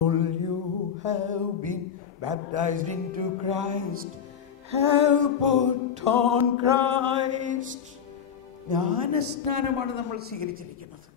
You have been baptized into Christ, have put on Christ. ജ്ഞാനസ്നാനമാണ് നമ്മൾ സ്വീകരിച്ചിരിക്കുന്നത്.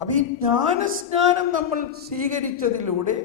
അപ്പൊ ഈ ജ്ഞാനസ്നാനം നമ്മൾ സ്വീകരിച്ചതിലൂടെ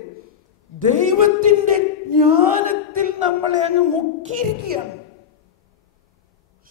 ദൈവത്തിന്റെ ജ്ഞാനത്തിൽ നമ്മളെ അങ്ങ് മുക്കിയിരിക്കുകയാണ്.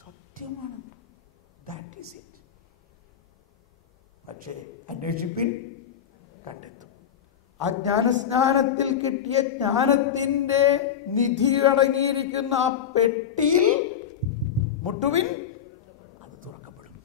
സത്യമാണ്. That is it. പക്ഷേ അന്വേഷിപ്പിൻ, കണ്ടെത്തും. ആ ജ്ഞാനസ്നാനത്തിൽ കിട്ടിയ ജ്ഞാനത്തിന്റെ നിധി അടങ്ങിയിരിക്കുന്ന ആ പെട്ടിയിൽ മുട്ടുവിൻ, അത് തുറക്കപ്പെടും.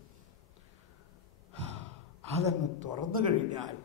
അതങ്ങ് തുറന്നു കഴിഞ്ഞാൽ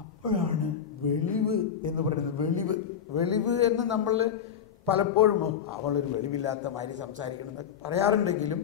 അപ്പോഴാണ് വെളിവ് എന്ന് പറയുന്നത്. വെളിവ് എന്ന് നമ്മൾ പലപ്പോഴും അവളൊരു വെളിവില്ലാത്ത മാതിരി സംസാരിക്കണമെന്നൊക്കെ പറയാറുണ്ടെങ്കിലും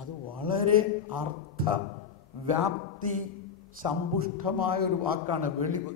അത് വളരെ അർത്ഥ വ്യാപ്തി സമ്പുഷ്ടമായ ഒരു വാക്കാണ് വെളിവ്.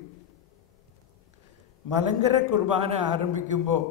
മലങ്കര കുർബാന ആരംഭിക്കുമ്പോൾ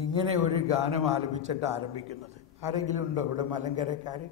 ഇങ്ങനെ ഒരു ഗാനം ആലപിച്ചിട്ട് ആരംഭിക്കുന്നത്. ആരെങ്കിലും ഉണ്ടോ ഇവിടെ മലങ്കരക്കാര്?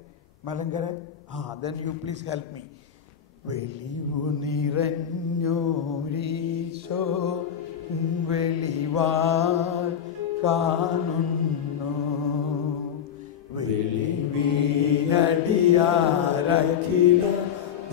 Malankara? then you please help me. വെളിവു നിറഞ്ഞോരീശോ വെളിവാൽ കാണുന്നു, വെളിവിനടിയാരഖില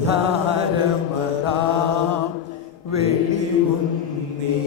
ധാരമതാം വെളിവുന്നീ.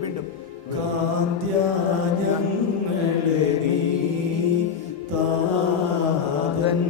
വീണ്ടും കാന്ത്യങ്ങളെ നീ താതൻ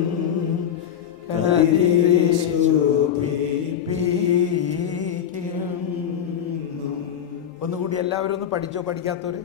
ഒന്നുകൂടി എല്ലാവരും ഒന്ന് പഠിച്ചോ, പഠിക്കാത്തവര്.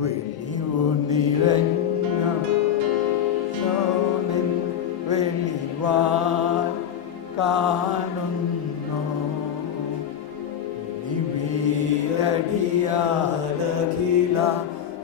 വെളിവു നിറഞ്ഞ വെളിവാൻ കാണുന്നു, വെളിവിയടിയാലഖില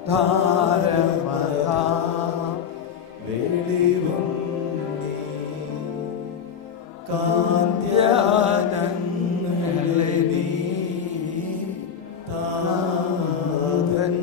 ധാരമതാ വെളിവും കാന്ത്യങ്ങളെ നീ താതൻ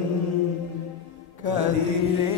കതിരേ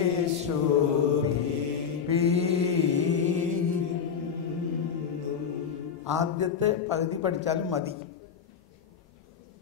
ആദ്യത്തെ പകുതി പഠിച്ചാലും മതി,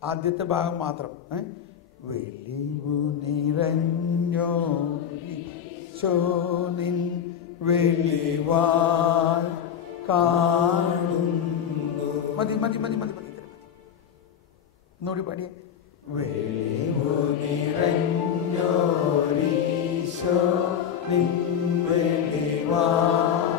ആദ്യത്തെ ഭാഗം മാത്രം. വെളിവു നിറഞ്ഞോ നിൻ വെളിവാൽ കാണുന്നു. മതി മതി മതി മതി മതി ഒന്നുകൂടി പാടിയേ. വെളിവു നിറഞ്ഞോരീശോ നിൻ വെളിവാൽ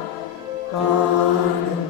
കാണുന്നു.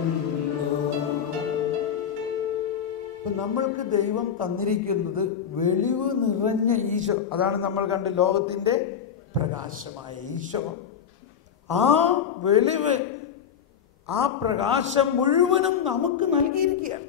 നമ്മൾക്ക് ദൈവം തന്നിരിക്കുന്നത് വെളിവ് നിറഞ്ഞ ഈശോ. അതാണ് നമ്മൾ കണ്ട് ലോകത്തിന്റെ പ്രകാശമായ ഈശോ. ആ വെളിവ്, ആ പ്രകാശം മുഴുവനും നമുക്ക് നൽകിയിരിക്കുകയാണ്.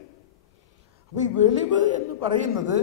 അപ്പൊ ഈ വെളിവ് എന്ന് പറയുന്നത്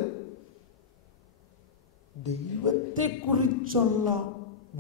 ദൈവത്തെക്കുറിച്ചുള്ള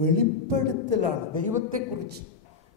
വെളിപ്പെടുത്തലാണ്. ദൈവത്തെക്കുറിച്ച്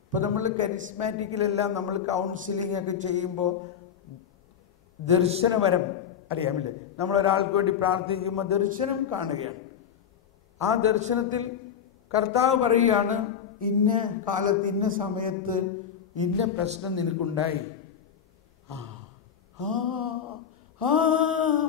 ഇപ്പൊ നമ്മൾ കരിസ്മാറ്റിക്കിലെല്ലാം നമ്മൾ കൗൺസിലിംഗ് ഒക്കെ ചെയ്യുമ്പോൾ ദർശനവരം അറിയാമില്ലേ? നമ്മൾ ഒരാൾക്ക് വേണ്ടി പ്രാർത്ഥിക്കുമ്പോൾ ദർശനം കാണുകയാണ്. ആ ദർശനത്തിൽ കർത്താവ് പറയുകയാണ്, ഇന്ന കാലത്ത് ഇന്ന സമയത്ത് ഇന്ന പ്രശ്നം നിനക്കുണ്ടായി.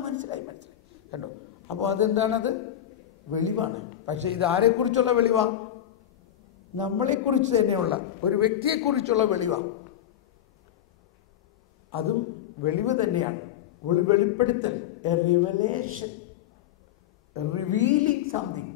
മനസ്സിലായി മനസ്സിലായി കണ്ടോ? അപ്പോൾ അതെന്താണത്? വെളിവാണ്. പക്ഷെ ഇത് ആരെക്കുറിച്ചുള്ള വെളിവാ? നമ്മളെക്കുറിച്ച് തന്നെയുള്ള ഒരു വ്യക്തിയെക്കുറിച്ചുള്ള വെളിവാ. അതും വെളിവ് തന്നെയാണ്. വെളിപ്പെടുത്തൽ, എ റിവലേഷൻ, റിവീലിംഗ് സംതിങ്.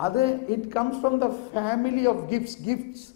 അത് it comes from the family of gifts. Gifts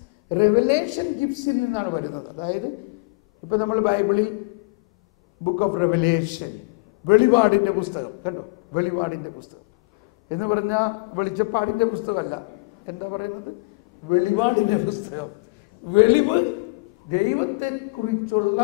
revelation ഗിഫ്റ്റ്സിൽ നിന്നാണ് വരുന്നത്. അതായത് ഇപ്പൊ നമ്മൾ ബൈബിളിൽ ബുക്ക് ഓഫ് റെവലേഷൻ, വെളിപാടിന്റെ പുസ്തകം കണ്ടോ? വെളിപാടിന്റെ പുസ്തകം എന്ന് പറഞ്ഞാൽ വെളിച്ചപ്പാടിന്റെ പുസ്തകമല്ല. എന്താ പറയുന്നത്? വെളിപാടിന്റെ പുസ്തകം. വെളിവ് ദൈവത്തെ കുറിച്ചുള്ള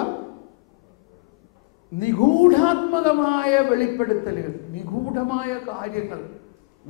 നിഗൂഢാത്മകമായ വെളിപ്പെടുത്തലുകൾ, നിഗൂഢമായ കാര്യങ്ങൾ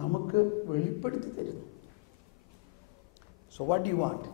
നമുക്ക് വെളിപ്പെടുത്തി തരുന്നു. So what do you want?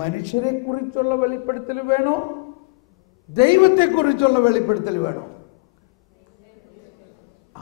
മനുഷ്യരെ കുറിച്ചുള്ള വെളിപ്പെടുത്തൽ വേണോ? ദൈവത്തെക്കുറിച്ചുള്ള വെളിപ്പെടുത്തൽ വേണോ?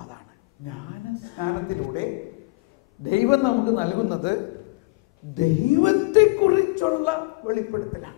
അതാണ് ജ്ഞാനസ്നാനത്തിലൂടെ ദൈവം നമുക്ക് നൽകുന്നത്. ദൈവത്തെക്കുറിച്ചുള്ള വെളിപ്പെടുത്തലാണ്.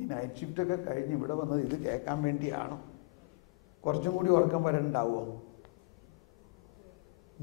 ഈ നൈറ്റ് ഷിഫ്റ്റ് ഒക്കെ കഴിഞ്ഞ് ഇവിടെ വന്നത് ഇത് കേൾക്കാൻ വേണ്ടിയാണോ? കുറച്ചും കൂടി ഉറക്കം വരണ്ടാവോ?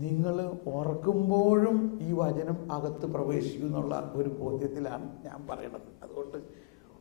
നിങ്ങൾ ഉറക്കുമ്പോഴും ഈ വചനം അകത്ത് പ്രവേശിക്കും എന്നുള്ള ഒരു ബോധ്യത്തിലാണ് ഞാൻ പറയണത്. അതുകൊണ്ട്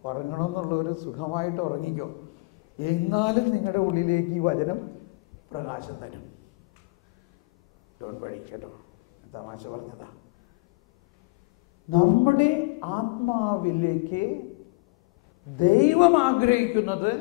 ഉറങ്ങണമെന്നുള്ളൊരു സുഖമായിട്ട് ഉറങ്ങിക്കോ. എന്നാലും നിങ്ങളുടെ ഉള്ളിലേക്ക് ഈ വചനം പ്രകാശം തരും. ഡോണ്ട് വറി കേട്ടോ, തമാശ പറഞ്ഞതാ. നമ്മുടെ ആത്മാവിലേക്ക് ദൈവം ആഗ്രഹിക്കുന്നത്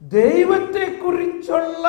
ദൈവത്തെക്കുറിച്ചുള്ള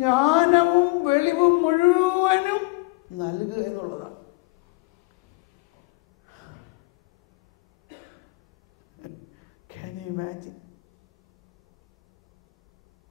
ജ്ഞാനവും വെളിവും മുഴുവനും നൽകുക എന്നുള്ളതാണ്. Can you imagine?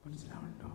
മനസ്സിലാവണ്ടോ?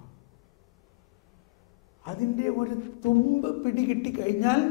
അതിൻ്റെ ഒരു തുമ്പ് പിടികിട്ടിക്കഴിഞ്ഞാൽ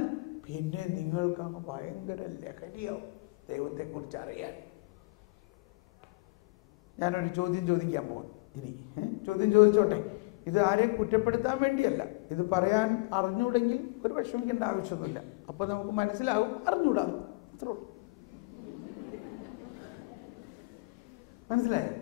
പിന്നെ നിങ്ങൾക്ക് അങ്ങ് ഭയങ്കര ലഹരിയാവും ദൈവത്തെക്കുറിച്ച് അറിയാൻ. ഞാനൊരു ചോദ്യം ചോദിക്കാൻ പോവാം. ഇനി ചോദ്യം ചോദിച്ചോട്ടെ. ഇത് ആരെയും കുറ്റപ്പെടുത്താൻ വേണ്ടിയല്ല, ഇത് പറയാൻ അറിഞ്ഞൂടെങ്കിൽ ഒരു വിഷമിക്കേണ്ട ആവശ്യമൊന്നുമില്ല. അപ്പോൾ നമുക്ക് മനസ്സിലാവും അറിഞ്ഞൂടാ, അത്രേ ഉള്ളൂ. മനസ്സിലായോ?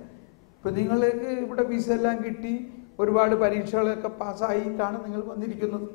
ഇപ്പം നിങ്ങൾക്ക് ഇവിടെ വിസ എല്ലാം കിട്ടി, ഒരുപാട് പരീക്ഷകളൊക്കെ പാസ്സായിട്ടാണ് നിങ്ങൾ വന്നിരിക്കുന്നത്.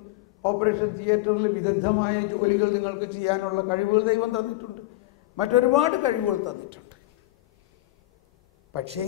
ഓപ്പറേഷൻ തിയേറ്ററിൽ വിദഗ്ധമായ ജോലികൾ നിങ്ങൾക്ക് ചെയ്യാനുള്ള കഴിവുകൾ ദൈവം തന്നിട്ടുണ്ട്, മറ്റൊരുപാട് കഴിവുകൾ തന്നിട്ടുണ്ട്. പക്ഷേ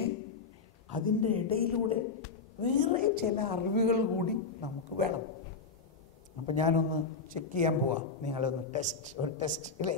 അതിൻ്റെ ഇടയിലൂടെ വേറെ ചില അറിവുകൾ കൂടി നമുക്ക് വേണം. അപ്പം ഞാനൊന്ന് ചെക്ക് ചെയ്യാൻ പോവാം. നിങ്ങളൊന്ന് ഒരു ടെസ്റ്റ് ഇല്ലേ?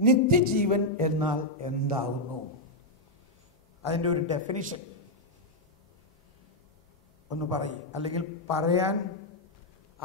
നിത്യജീവൻ എന്നാൽ എന്താവുന്നു? അതിൻ്റെ ഒരു ഡെഫിനിഷൻ ഒന്ന് പറയും. അല്ലെങ്കിൽ പറയാൻ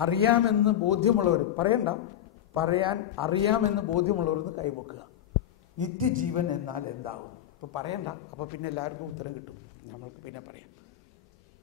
അറിയാമെന്ന് ബോധ്യമുള്ളവർ പറയണ്ട, പറയാൻ അറിയാമെന്ന് ബോധ്യമുള്ളവരൊന്ന് കൈവക്കുക. നിത്യജീവൻ എന്നാൽ എന്താവും? അപ്പോൾ പറയണ്ട, അപ്പോൾ പിന്നെ എല്ലാവർക്കും ഉത്തരം കിട്ടും. നമ്മൾക്ക് പിന്നെ പറയാം.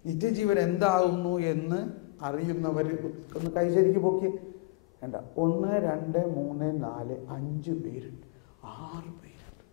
നിത്യജീവൻ എന്താവുന്നു എന്ന് അറിയുന്നവർ ഒന്ന് കൈ ശരിക്ക് പൊക്കി. വേണ്ട, 1 2 3 4 5 പേരുണ്ട്, 6 പേരുണ്ട്.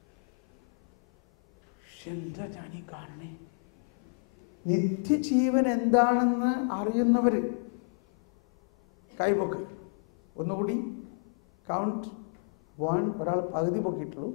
എന്താ ഞാനീ കാണണേ? നിത്യജീവൻ എന്താണെന്ന് അറിയുന്നവർ കൈപൊക്ക്. ഒന്നുകൂടി കൗണ്ട്. 1, ഒരാൾ പകുതി പൊക്കിയിട്ടുള്ളൂ.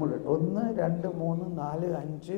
മുഴുവൻ 1 2 3 4 5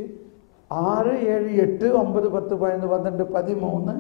6 7 8 9 10 11 12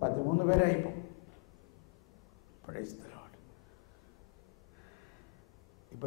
13 പേരായിപ്പോ. ഇപ്പൊ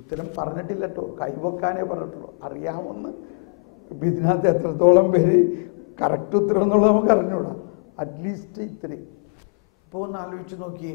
ഉത്തരം പറഞ്ഞിട്ടില്ല കേട്ടോ, കൈവക്കാനേ പറഞ്ഞിട്ടുള്ളൂ. അറിയാമെന്ന് ഇപ്പം ഇതിനകത്ത് എത്രത്തോളം പേര് കറക്റ്റ് ഉത്തരം എന്നുള്ളത് നമുക്ക് അറിഞ്ഞൂടാ. അറ്റ്ലീസ്റ്റ് ഇത്രയും. ഇപ്പോൾ ഒന്ന് ആലോചിച്ച് നോക്കിയേ,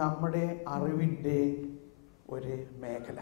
നമ്മുടെ അറിവിൻ്റെ ഒരു മേഖല.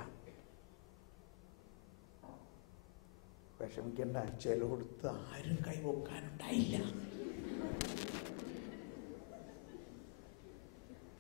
വിഷമിക്കേണ്ട, ചിലടുത്ത് ആരും കൈവക്കാനുണ്ടായില്ല.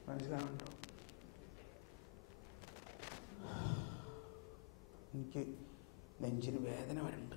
മനസ്സിലാവുന്നുണ്ടോ? എനിക്ക് നെഞ്ചിന് വേദന വരുന്നുണ്ട്.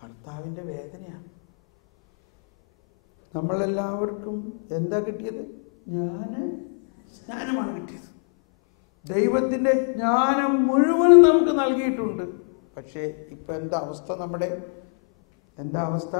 കർത്താവിൻ്റെ വേദനയാണ്. നമ്മളെല്ലാവർക്കും എന്താ കിട്ടിയത്? ജ്ഞാനമാണ് കിട്ടിയത്. ദൈവത്തിൻ്റെ ജ്ഞാനം മുഴുവനും നമുക്ക് നൽകിയിട്ടുണ്ട്. പക്ഷേ ഇപ്പം എന്താ അവസ്ഥ? നമ്മുടെ എന്താ അവസ്ഥ?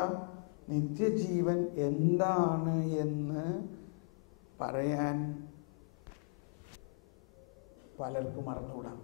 നിത്യജീവൻ എന്താണ് എന്ന് പറയാൻ പലർക്കും അറിഞ്ഞുകൂടാ.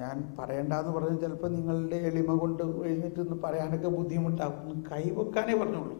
ഞാൻ പറയണ്ടെന്ന് പറഞ്ഞ് ചിലപ്പോൾ നിങ്ങളുടെ എളിമ കൊണ്ട് എഴുന്നേറ്റ് പറയാനൊക്കെ ബുദ്ധിമുട്ടാകും. കൈവെക്കാനേ പറഞ്ഞുള്ളൂ.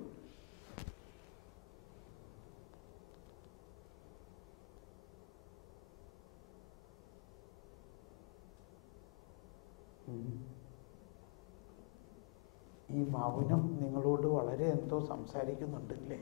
ഈ മൗനം നിങ്ങളോട് വളരെ എന്തോ സംസാരിക്കുന്നുണ്ട് അല്ലേ?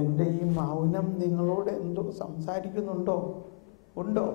എൻ്റെ ഈ മൗനം നിങ്ങളോട് എന്തോ സംസാരിക്കുന്നുണ്ടോ? ഉണ്ടോ?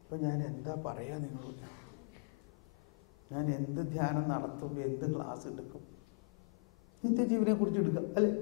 ഇപ്പൊ ഞാൻ എന്താ പറയാ നിങ്ങളോട്? ഞാൻ എന്ത് ധ്യാനം നടത്തും, എന്ത് ക്ലാസ് എടുക്കും? നിത്യജീവനെ കുറിച്ച് എടുക്കാം അല്ലേ?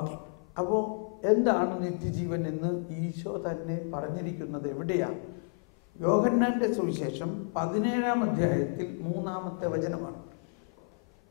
ഓക്കെ. അപ്പോൾ എന്താണ് നിത്യജീവൻ എന്ന് ഈശോ തന്നെ പറഞ്ഞിരിക്കുന്നത് എവിടെയാണ്? യോഹന്നാന്റെ സുവിശേഷം 17-ാം അധ്യായത്തിൽ 3-ാമത്തെ വചനമാണ്.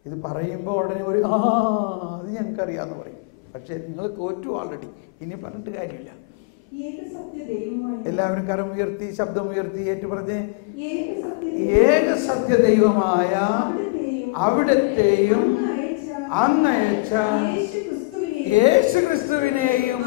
ഇത് പറയുമ്പോൾ ഉടനെ ഒരു അത് ഞങ്ങൾക്കറിയാമെന്ന് പറയും. പക്ഷെ നിങ്ങൾ തോറ്റു ഓൾറെഡി. ഇനി പറഞ്ഞിട്ട് കാര്യമില്ല. എല്ലാവരും കരം ഉയർത്തി, ശബ്ദം ഉയർത്തി ഏറ്റു പറഞ്ഞേ. ഏക സത്യ ദൈവമായ അവിടത്തെയും അങ്ങയച്ച യേശുക്രിസ്തുവിനെയും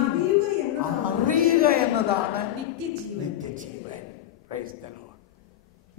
എന്നതാണ് നിത്യജീവൻ. Praise the Lord.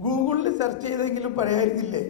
ഗൂഗിളിൽ സെർച്ച് ചെയ്തെങ്കിലും പറയായിരുന്നില്ലേ?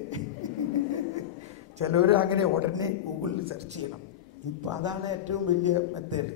ചിലവർ അങ്ങനെ ഉടനെ ഗൂഗിളിൽ സെർച്ച് ചെയ്യണം. ഇപ്പം അതാണ് ഏറ്റവും വലിയ മെത്തേഡ്.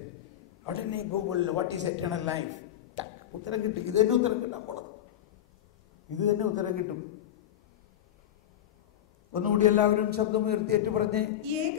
ഉടനെ ഗൂഗിളിൽ വാട്ട് ഈസ് എറ്റേണൽ ലൈഫ്, ഉത്തരം കിട്ടും. ഇത് തന്നെ ഉത്തരം കിട്ടാൻ പോണത്, ഇത് തന്നെ ഉത്തരം കിട്ടും. ഒന്നുകൂടി എല്ലാവരും ശബ്ദം ഉയർത്തിയേറ്റ് പറഞ്ഞേ, ഏക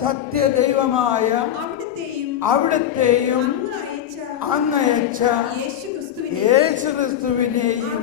സത്യ ദൈവമായ അവിടുത്തെയും അങ്ങയച്ച യേശുക്രിസ്തുവിനെയും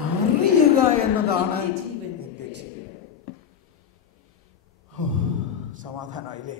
അറിയുക എന്നതാണ് നിത്യജീവൻ. സമാധാനമായില്ലേ?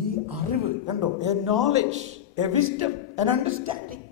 ഈ അറിവ് കണ്ടോ, a knowledge, a wisdom, an understanding.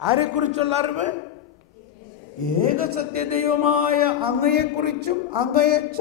ആരെക്കുറിച്ചുള്ള അറിവ്? ഏകസത്യദൈവമായ അങ്ങയെക്കുറിച്ചും അങ്ങയച്ച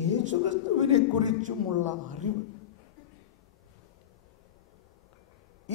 യേശുക്രിസ്തുവിനെ കുറിച്ചുമുള്ള അറിവ്.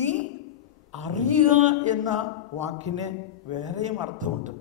ഈ അറിയുക എന്ന വാക്കിന് വേറെയും അർത്ഥമുണ്ട്.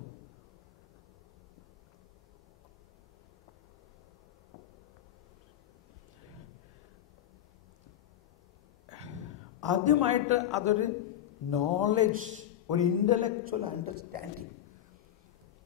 ആദ്യമായിട്ട് അതൊരു നോളജ്, ഒരു intellectual understanding,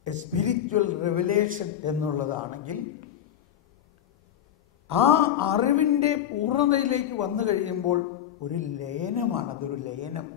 a spiritual revelation എന്നുള്ളതാണെങ്കിൽ ആ അറിവിൻ്റെ പൂർണ്ണതയിലേക്ക് വന്നു കഴിയുമ്പോൾ ഒരു ലയനമാണ്. അതൊരു ലയനം.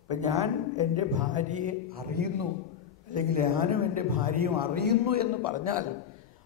ഇപ്പം ഞാൻ എൻ്റെ ഭാര്യയെ അറിയുന്നു, അല്ലെങ്കിൽ ഞാനും എൻ്റെ ഭാര്യയും അറിയുന്നു എന്ന് പറഞ്ഞാൽ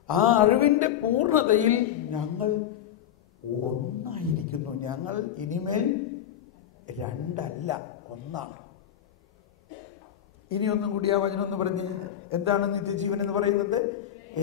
ആ അറിവിൻ്റെ പൂർണ്ണതയിൽ ഞങ്ങൾ ഒന്നായിരിക്കുന്നു. ഞങ്ങൾ ഇനിമേൽ രണ്ടല്ല, ഒന്നാണ്. ഇനി ഒന്നും കൂടി ആ വചനം ഒന്ന് പറഞ്ഞ്, എന്താണ് നിത്യജീവൻ എന്ന് പറയുന്നത്?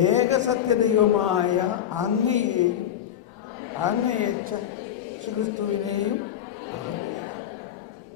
ഏകസത്യദൈവമായ അങ്ങയെയും അങ്ങയച്ച ക്രിസ്തുവിനെയും.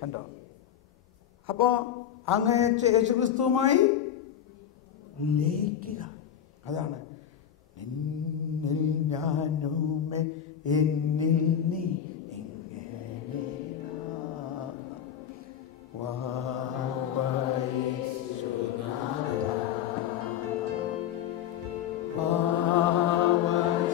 കണ്ടോ? അപ്പോ അങ്ങയച്ച യേശുക്രിസ്തുവുമായി ലയിക്കുക. അതാണ് നിന്നിൽ ഞാനുമേ എന്നിൽ നീ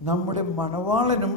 നമ്മുടെ മണവാളനും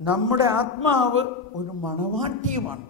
നമ്മുടെ ആത്മാവ് ഒരു മണവാട്ടിയുമാണ്.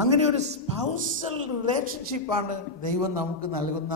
അങ്ങനെ ഒരു സ്പൗസൽ റിലേഷൻഷിപ്പാണ് ദൈവം നമുക്ക് നൽകുന്ന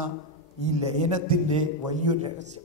ഈ ലയനത്തിൻ്റെ വലിയൊരു രഹസ്യം.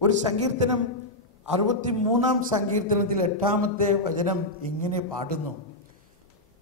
ഒരു സങ്കീർത്തനം 63-ാം സങ്കീർത്തനത്തിൽ 8-ാമത്തെ വചനം ഇങ്ങനെ പാടുന്നു: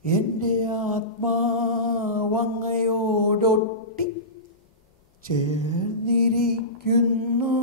എൻ്റെ ആത്മാവങ്ങയോടൊട്ടി ചേർന്നിരിക്കുന്നു,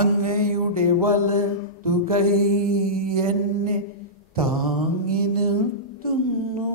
അങ്ങയുടെ വലതുകൈ എന്നെ താങ്ങി നിർത്തുന്നു.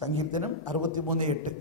സങ്കീർത്തനം 63:8.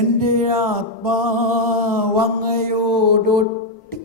എൻ്റെ ആത്മാവങ്ങയോടൊട്ടി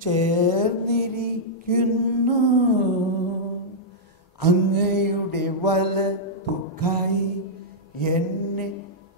ചേർന്നിരിക്കുന്നു, അങ്ങയുടെ വലതുകൈ എന്നെ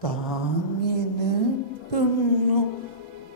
താങ്ങി നിർത്തുന്നു.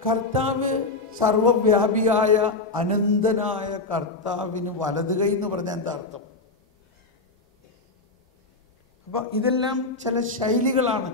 കർത്താവ് സർവവ്യാപിയായ അനന്തനായ കർത്താവിന് വലത് കൈ എന്ന് പറഞ്ഞാൽ എന്താ അർത്ഥം? അപ്പൊ ഇതെല്ലാം ചില ശൈലികളാണ്.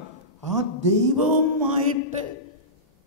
ആ ദൈവവുമായിട്ട്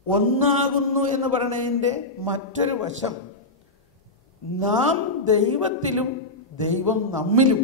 ഒന്നാകുന്നു എന്ന് പറയുന്നതിൻ്റെ മറ്റൊരു വശം, നാം ദൈവത്തിലും ദൈവം നമ്മിലും.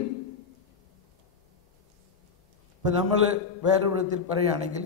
ഇപ്പൊ നമ്മൾ വേറെ വിധത്തിൽ പറയുകയാണെങ്കിൽ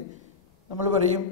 നമ്മൾ പറയും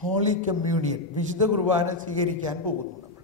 ഹോളി കമ്മ്യൂണിയൻ, വിശുദ്ധ കുർബാന സ്വീകരിക്കാൻ പോകുന്നു നമ്മൾ.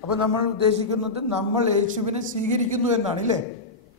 അപ്പൊ നമ്മൾ ഉദ്ദേശിക്കുന്നത് നമ്മൾ യേശുവിനെ സ്വീകരിക്കുന്നു എന്നാണ്,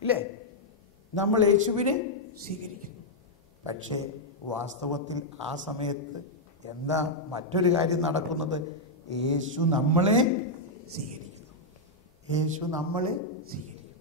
ഇല്ലേ? നമ്മൾ യേശുവിനെ സ്വീകരിക്കുന്നു. പക്ഷേ വാസ്തവത്തിൽ ആ സമയത്ത് എന്താ മറ്റൊരു കാര്യം നടക്കുന്നത്? യേശു നമ്മളെ സ്വീകരിക്കുന്നു. യേശു നമ്മളെ സ്വീകരിക്കുന്നു.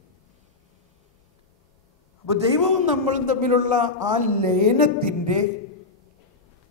അപ്പൊ ദൈവവും നമ്മളും തമ്മിലുള്ള ആ ലയനത്തിൻ്റെ,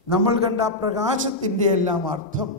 നമ്മൾ കണ്ട ആ പ്രകാശത്തിൻ്റെ എല്ലാം അർത്ഥം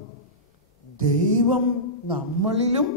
ദൈവം നമ്മളിലും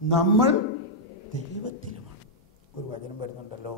നമ്മൾ ദൈവത്തിലും. ഒരു വചനം വരുന്നുണ്ടല്ലോ.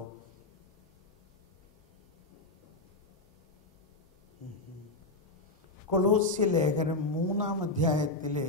കൊളോസ്യ ലേഖനം 3-ാം അധ്യായത്തിലെ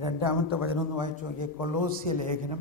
2-ാമത്തെ വചനം ഒന്ന് വായിച്ചു നോക്കിയേ. കൊളോസ്യ ലേഖനം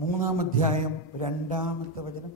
3-ാം അധ്യായം 2-ാമത്തെ വചനം.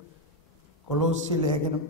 കൊളോസ്യ ലേഖനം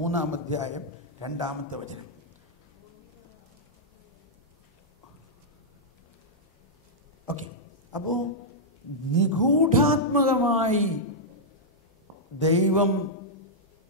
3-ാം അധ്യായം 2-ാമത്തെ വചനം. ഓക്കെ. അപ്പോൾ നിഗൂഢാത്മകമായി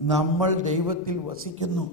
നമ്മൾ ദൈവത്തിൽ വസിക്കുന്നു.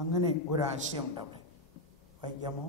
അങ്ങനെ ഒരാശയമുണ്ട് അവിടെ. വായിക്കാമോ?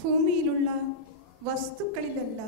ഭൂമിയിലുള്ള വസ്തുക്കളിലല്ല,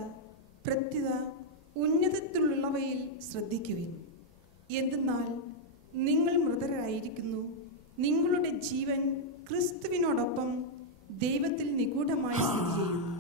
പ്രത്യുത ഉന്നതത്തിലുള്ളവയിൽ ശ്രദ്ധിക്കുവിൻ. എന്തെന്നാൽ നിങ്ങൾ മൃതരായിരിക്കുന്നു, നിങ്ങളുടെ ജീവൻ ക്രിസ്തുവിനോടൊപ്പം ദൈവത്തിൽ നിഗൂഢമായി സ്ഥിതി ചെയ്യുന്നു.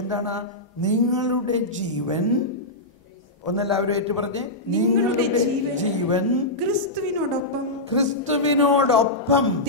എന്താണ് നിങ്ങളുടെ ജീവൻ? ഒന്നെല്ലാവരും ഏറ്റു പറഞ്ഞേ. നിങ്ങളുടെ ജീവൻ ക്രിസ്തുവിനോടൊപ്പം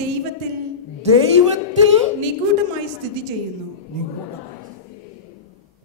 ദൈവത്തിൽ നിഗൂഢമായി സ്ഥിതി ചെയ്യുന്നു.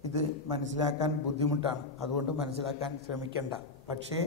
ഇത് മനസ്സിലാക്കാൻ ബുദ്ധിമുട്ടാണ്, അതുകൊണ്ട് മനസ്സിലാക്കാൻ ശ്രമിക്കണ്ട. പക്ഷേ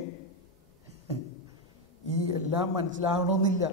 ഈ എല്ലാം മനസ്സിലാകണമെന്നില്ല.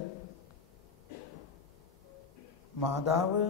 മാതാവ്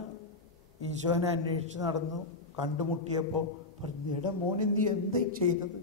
ഈശോനെ അന്വേഷിച്ച് നടന്നു, കണ്ടുമുട്ടിയപ്പോൾ പറഞ്ഞു, എടാ മോനെ, നീ എന്താ ചെയ്തത്?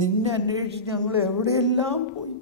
നിന്നെ അന്വേഷിച്ച് ഞങ്ങൾ എവിടെയെല്ലാം പോയി.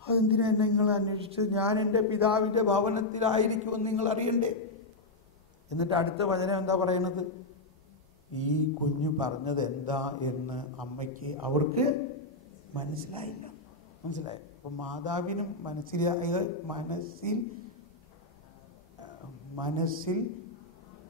അതെന്തിനാ നിങ്ങൾ അന്വേഷിച്ചത്? ഞാൻ എൻ്റെ പിതാവിൻ്റെ ഭവനത്തിലായിരിക്കുമെന്ന് നിങ്ങൾ അറിയണ്ടേ? എന്നിട്ട് അടുത്ത വചനം എന്താ പറയണത്? ഈ കുഞ്ഞു പറഞ്ഞത് എന്താ എന്ന് അവർക്ക് മനസ്സിലായില്ല. മനസ്സിലായി. അപ്പൊ മാതാവിനും മനസ്സിൽ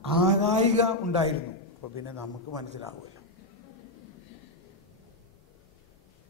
ആകായിക ഉണ്ടായിരുന്നു. അപ്പൊ പിന്നെ നമുക്ക് മനസ്സിലാവുമല്ലോ.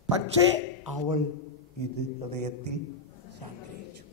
പക്ഷേ അവൾ ഇത് ഹൃദയത്തിൽ സംഗ്രഹിച്ചു.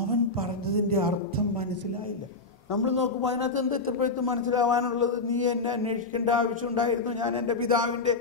അവൻ പറഞ്ഞതിൻ്റെ അർത്ഥം മനസ്സിലായില്ല. നമ്മൾ നോക്കുമ്പോൾ അതിനകത്ത് എന്താ ഇത്രപ്പെടുത്ത് മനസ്സിലാവാനുള്ളത്? നീ എന്നെ അന്വേഷിക്കേണ്ട ആവശ്യമുണ്ടായിരുന്നു, ഞാൻ എൻ്റെ പിതാവിൻ്റെ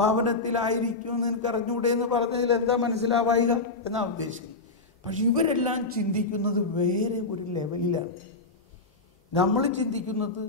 ഭവനത്തിലായിരിക്കും എന്ന് എനിക്ക് അറിഞ്ഞൂടെ എന്ന് പറഞ്ഞതിൽ എന്താ മനസ്സിലാവായിക എന്നാ ഉദ്ദേശിക്കുന്നത്. പക്ഷെ ഇവരെല്ലാം ചിന്തിക്കുന്നത് വേറെ ഒരു ലെവലിലാണ്. നമ്മൾ ചിന്തിക്കുന്നത്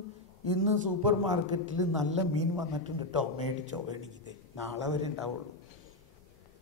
ഇന്ന് സൂപ്പർ മാർക്കറ്റിൽ നല്ല മീൻ വന്നിട്ടുണ്ട് കേട്ടോ, മേടിച്ചോ, വേണമെങ്കിൽ നാളെ വരെ ഉണ്ടാവുള്ളൂ.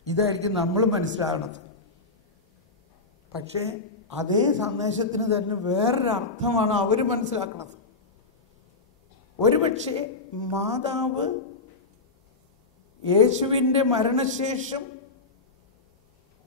ഇതായിരിക്കും നമ്മൾ മനസ്സിലാകണത്. പക്ഷേ അതേ സന്ദേശത്തിന് തന്നെ വേറൊരു അർത്ഥമാണ് അവർ മനസ്സിലാക്കുന്നത്. ഒരുപക്ഷെ മാതാവ് യേശുവിൻ്റെ മരണശേഷം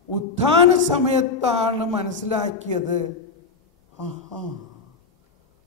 ഉത്ഥാന സമയത്താണ് മനസ്സിലാക്കിയത്,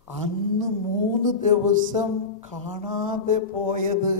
അന്ന് 3 ദിവസം കാണാതെ പോയത്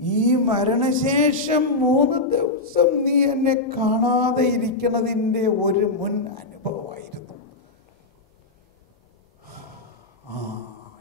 ഈ മരണശേഷം 3 ദിവസം നീ എന്നെ കാണാതെ ഇരിക്കണതിൻ്റെ ഒരു മുൻ അനുഭവമായിരുന്നു.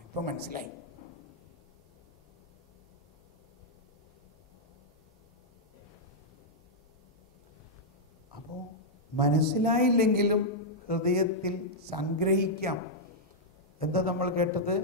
ഇപ്പൊ മനസ്സിലായി. അപ്പോ മനസ്സിലായില്ലെങ്കിലും ഹൃദയത്തിൽ സംഗ്രഹിക്കാം. എന്താ നമ്മൾ കേട്ടത്?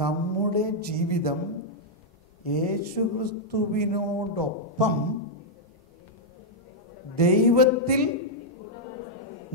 നമ്മുടെ ജീവിതം യേശുക്രിസ്തുവിനോടൊപ്പം ദൈവത്തിൽ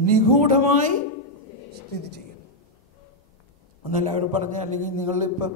നിഗൂഢമായി സ്ഥിതി ചെയ്യുന്നു. ഒന്നെല്ലാവരും പറഞ്ഞ, അല്ലെങ്കിൽ നിങ്ങളിപ്പോൾ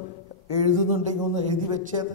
എഴുതുന്നുണ്ടെങ്കിൽ ഒന്ന് എഴുതി വെച്ചത്.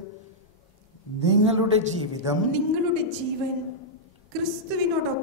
നിങ്ങളുടെ ജീവിതം, നിങ്ങളുടെ ജീവൻ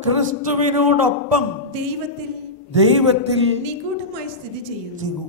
ക്രിസ്തുവിനോടൊപ്പം ദൈവത്തിൽ നിഗൂഢമായി സ്ഥിതി ചെയ്യുന്നു.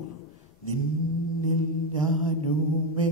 നിന്നിൽ ഞാനുമേ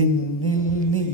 എന്നിൽ നീ.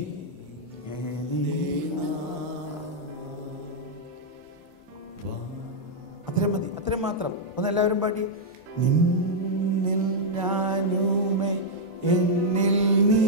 അത്രയും മതി, അത്രയും മാത്രം. ഒന്നെല്ലാവരും പാടി. നിന്നിൽ ഞാനുമേ എന്നിൽ നീ.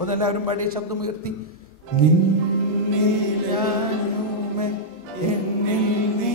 ഒന്നെല്ലാവരും പാടി ശബ്ദം ഉയർത്തി. നിന്നിൽ ഞാനുമേ എന്നിൽ നീ.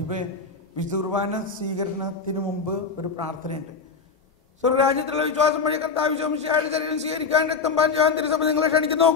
ഇപ്പൊ വിശുദ്ധ കുർബാന സ്വീകരണത്തിന് മുമ്പ് ഒരു പ്രാർത്ഥനയുണ്ട്. സ്വർഗ്ഗരാജ്യത്തിലുള്ള വിശ്വാസം വഴി കർത്താവ് ശരീരം സ്വീകരിക്കാൻ രക്തം പാൻ തിരുസഭ നിങ്ങളെ ക്ഷണിക്കുന്നു.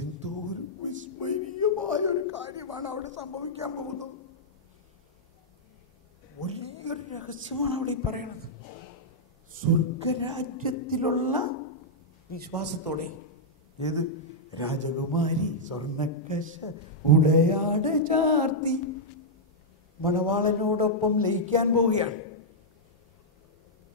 എന്തോ ഒരു വിസ്മരണീയമായ ഒരു കാര്യമാണ് അവിടെ സംഭവിക്കാൻ പോകുന്നത്. വലിയൊരു രഹസ്യമാണ് അവിടെ പറയണത്. സ്വർഗരാജ്യത്തിലുള്ള വിശ്വാസത്തോടെ. ഏത്? രാജകുമാരി സ്വർണ്ണക്കശ ഉടയാട് ചാർത്തി മണവാളനോടൊപ്പം ലയിക്കാൻ പോവുകയാണ്.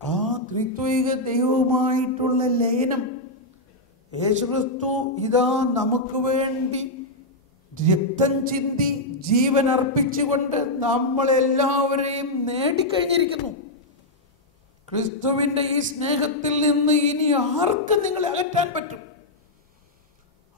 ആ ത്രിത്വൈക ദൈവവുമായിട്ടുള്ള ലയനം യേശുക്രിസ്തു ഇതാ നമുക്ക് വേണ്ടി രക്തം ചിന്തി ജീവൻ അർപ്പിച്ചുകൊണ്ട് നമ്മളെല്ലാവരെയും നേടിക്കഴിഞ്ഞിരിക്കുന്നു. ക്രിസ്തുവിന്റെ ഈ സ്നേഹത്തിൽ നിന്ന് ഇനി ആർക്കും നിങ്ങളെ അകറ്റാൻ പറ്റും?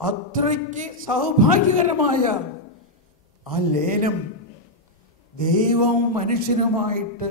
അത്രയ്ക്ക് സൗഭാഗ്യകരമായ ആ ലയനം ദൈവവും മനുഷ്യനുമായിട്ട്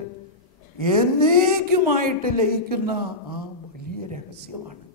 എന്നേക്കുമായിട്ട് ലയിക്കുന്ന ആ വലിയ രഹസ്യമാണ്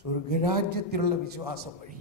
സ്വർഗരാജ്യത്തിലുള്ള വിശ്വാസം വഴി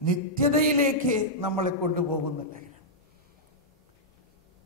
നിത്യതയിലേക്ക് നമ്മളെ കൊണ്ടുപോകുന്ന ലയനം.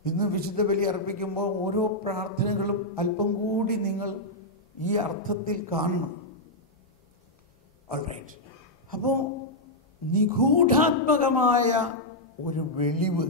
ഇന്ന് വിശുദ്ധ ബലി അർപ്പിക്കുമ്പോൾ ഓരോ പ്രാർത്ഥനകളും അല്പം കൂടി നിങ്ങൾ ഈ അർത്ഥത്തിൽ കാണണം. ഓൾറൈറ്റ്. അപ്പോൾ നിഗൂഢാത്മകമായ ഒരു വെളിവ്,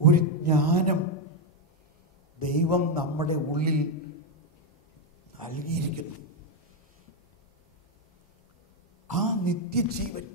ഒരു ജ്ഞാനം ദൈവം നമ്മുടെ ഉള്ളിൽ നൽകിയിരിക്കുന്നു. ആ നിത്യജീവൻ.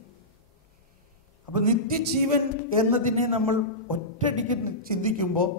അപ്പൊ നിത്യജീവൻ എന്നതിനെ നമ്മൾ ഒറ്റയടിക്ക് ചിന്തിക്കുമ്പോൾ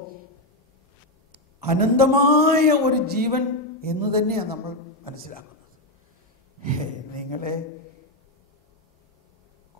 അനന്തമായ ഒരു ജീവൻ എന്ന് തന്നെയാണ് നമ്മൾ മനസ്സിലാക്കുന്നത്. നിങ്ങളെ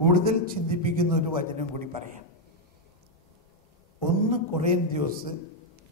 കൂടുതൽ ചിന്തിപ്പിക്കുന്ന ഒരു വചനം കൂടി പറയാം. 1 കൊറിന്ത്യസ്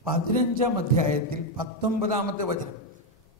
15-ാം അധ്യായത്തിൽ 19-ാമത്തെ വചനം.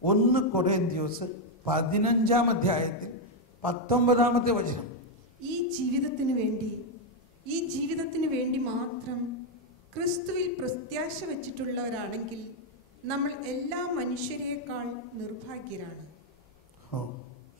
1 കൊറിന്ത്യസ് 15-ാം അധ്യായത്തിൽ 19-ാമത്തെ വചനം. ഈ ജീവിതത്തിന് വേണ്ടി മാത്രം ക്രിസ്തുവിൽ പ്രത്യാശ വച്ചിട്ടുള്ളവരാണെങ്കിൽ നമ്മൾ എല്ലാ മനുഷ്യരെക്കാൾ നിർഭാഗ്യരാണ്.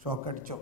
ഷോക്കടിച്ചോ?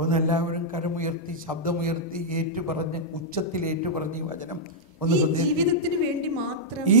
ഒന്നെല്ലാവരും കരമുയർത്തി ശബ്ദമുയർത്തി ഏറ്റുപറഞ്ഞ് ഉച്ചത്തിൽ ഏറ്റുപറഞ്ഞ് ഈ വചനം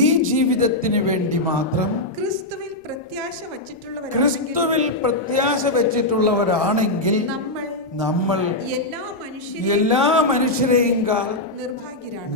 ഈ ജീവിതത്തിന് വേണ്ടി മാത്രം ക്രിസ്തുവിൽ പ്രത്യാശ വച്ചിട്ടുള്ളവരാണെങ്കിൽ നമ്മൾ എല്ലാ മനുഷ്യരെയും നിർഭാഗ്യരാണ്.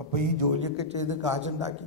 അപ്പൊ ഈ ജോലിയൊക്കെ ചെയ്ത് കാശുണ്ടാക്കി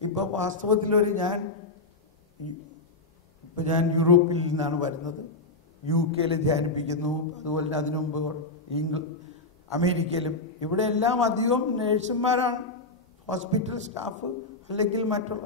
ഇപ്പൊ വാസ്തവത്തിലൊരു ഞാൻ യൂറോപ്പിൽ നിന്നാണ് വരുന്നത്. UK ധ്യാനിപ്പിക്കുന്നു. അതുപോലെ തന്നെ അതിനു മുമ്പ് അമേരിക്കയിലും ഇവിടെ എല്ലാം അധികം നേഴ്സുമാരാണ്, ഹോസ്പിറ്റൽ സ്റ്റാഫ് അല്ലെങ്കിൽ മറ്റുള്ള.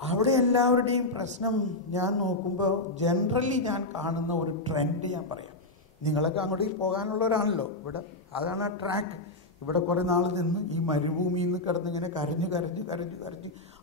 അവിടെ എല്ലാവരുടെയും പ്രശ്നം ഞാൻ നോക്കുമ്പോൾ ജനറലി ഞാൻ കാണുന്ന ഒരു ട്രെൻഡ് ഞാൻ പറയാം. നിങ്ങളൊക്കെ അങ്ങോട്ടേക്ക് പോകാനുള്ളവരാണല്ലോ. ഇവിടെ അതാണ് ആ ട്രാക്ക്. ഇവിടെ കുറെ നാൾ നിന്ന് ഈ മരുഭൂമിയിൽ നിന്ന് കിടന്നിങ്ങനെ കരഞ്ഞ്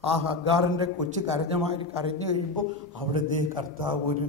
ആ ഹഗാറിന്റെ കൊച്ചു കരഞ്ഞ മാതിരി കരഞ്ഞു കഴിയുമ്പോൾ അവിടെ കർത്താവ് ഒരു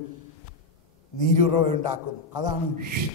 നീരുറവ ഉണ്ടാക്കുന്നു. അതാണ്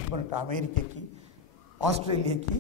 പറഞ്ഞിട്ട് അമേരിക്കയ്ക്ക്, ഓസ്ട്രേലിയക്ക്,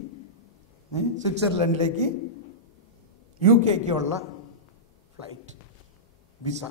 സ്വിറ്റ്സർലൻഡിലേക്ക്, UK-ക്കുള്ള ഫ്ലൈറ്റ് വിസ.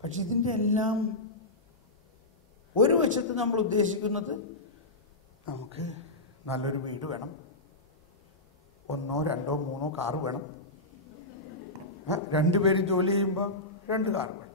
പക്ഷെ ഇതിൻ്റെ എല്ലാം ഒരു വശത്ത് നമ്മൾ ഉദ്ദേശിക്കുന്നത് നമുക്ക് നല്ലൊരു വീട് വേണം, 1, 2, 3 കാറ് വേണം. 2 പേര് ജോലി ചെയ്യുമ്പോൾ 2 കാറ് വേണം.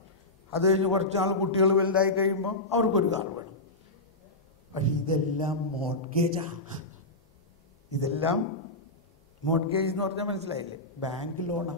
അത് കഴിഞ്ഞ് കുറച്ചാൾ കുട്ടികൾ വലുതായി കഴിയുമ്പോൾ അവർക്കൊരു കാറ് വേണം. പക്ഷെ ഇതെല്ലാം മോർട്ട്ഗേജാ. ഇതെല്ലാം മോർട്ട്ഗേജ് എന്ന് പറഞ്ഞാൽ മനസ്സിലായില്ലേ? ബാങ്ക് ലോണാ.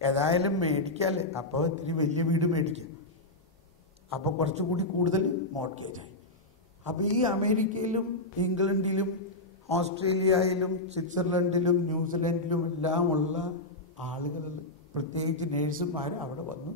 ഏതായാലും മേടിക്കാല്ലേ, അപ്പോൾ ഇത്തിരി വലിയ വീട് മേടിക്കാം, അപ്പോൾ കുറച്ചുകൂടി കൂടുതൽ മോർട്ട്ഗേജായി. അപ്പോൾ ഈ അമേരിക്കയിലും ഇംഗ്ലണ്ടിലും ഓസ്ട്രേലിയയിലും സ്വിറ്റ്സർലൻഡിലും ന്യൂസിലൻഡിലും എല്ലാമുള്ള ആളുകൾ, പ്രത്യേകിച്ച് നേഴ്സുമാർ അവിടെ വന്ന്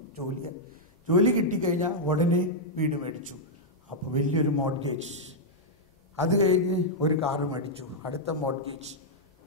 ജോലി കിട്ടിക്കഴിഞ്ഞാൽ ഉടനെ വീട് മേടിച്ചു. അപ്പോൾ വലിയൊരു മോർട്ട്ഗേജ്. അത് കഴിഞ്ഞ് ഒരു കാറ് മേടിച്ചു, അടുത്ത മോർട്ട്ഗേജ്.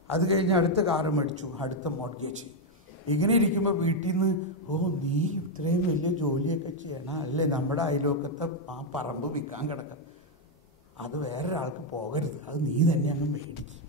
അത് കഴിഞ്ഞ് അടുത്ത കാറ് മേടിച്ചു, അടുത്ത മോർട്ട്ഗേജ്. ഇങ്ങനെ ഇരിക്കുമ്പോൾ വീട്ടിൽ നിന്ന് നീ ഇത്രയും വലിയ ജോലിയൊക്കെ ചെയ്യണം അല്ലേ, നമ്മുടെ അയലോക്കത്തെ ആ പറമ്പ് വിൽക്കാൻ കിടക്കാം, അത് വേറൊരാൾക്ക് പോകരുത്, അത് നീ തന്നെ അങ്ങ് മേടിക്കും.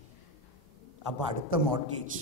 അപ്പം അടുത്ത മോർട്ട്ഗേജ്.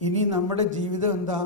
ഇനി നമ്മുടെ ജീവിതം എന്താ?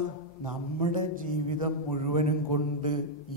നമ്മുടെ ജീവിതം മുഴുവനും കൊണ്ട്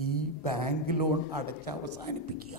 ഈ ബാങ്ക് ലോൺ അടച്ച് അവസാനിപ്പിക്കുക.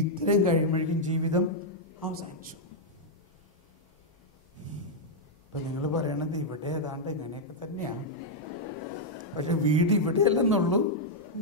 ഇത്രയും കഴിയുമ്പോഴേക്കും ജീവിതം അവസാനിച്ചു. ഇപ്പൊ നിങ്ങൾ പറയണത് ഇവിടെ ഏതാണ്ട് ഇങ്ങനെയൊക്കെ തന്നെയാണ്. പക്ഷെ വീട് ഇവിടെയല്ലെന്നുള്ളൂ,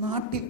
നാട്ടിൽ.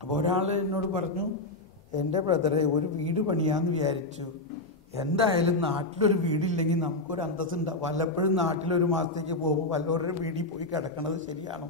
അപ്പോൾ ഒരാൾ എന്നോട് പറഞ്ഞു, എൻ്റെ ബ്രദറെ ഒരു വീട് പണിയാന്ന് വിചാരിച്ചു. എന്തായാലും നാട്ടിലൊരു വീടില്ലെങ്കിൽ നമുക്കൊരു അന്തസ്സുണ്ടാവും. വല്ലപ്പോഴും നാട്ടിലൊരു മാസത്തേക്ക് പോകുമ്പോൾ വല്ലവരുടെ വീട്ടിൽ പോയി കിടക്കണത് ശരിയാണോ?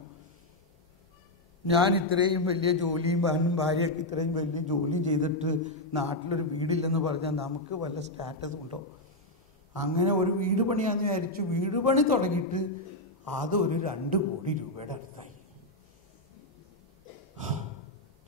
ഞാൻ ഇത്രയും വലിയ ജോലിയും ഭാര്യയൊക്കെ ഇത്രയും വലിയ ജോലിയും ചെയ്തിട്ട് നാട്ടിലൊരു വീടില്ലെന്ന് പറഞ്ഞാൽ നമുക്ക് വല്ല സ്റ്റാറ്റസ് ഉണ്ടോ? അങ്ങനെ ഒരു വീട് പണിയാന്ന് വിചാരിച്ചു. വീട് പണി തുടങ്ങിയിട്ട് അതൊരു 2 കോടി രൂപയുടെ അടുത്തായി.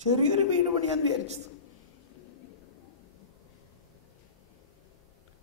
ചെറിയൊരു വീട് പണിയാന്ന് വിചാരിച്ചത്.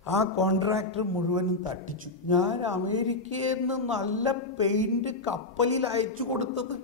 ആ കോൺട്രാക്ടർ മുഴുവനും തട്ടിച്ചു. ഞാൻ അമേരിക്കയിൽ നിന്ന് നല്ല പെയിന്റ് കപ്പലിൽ അയച്ചു കൊടുത്തത്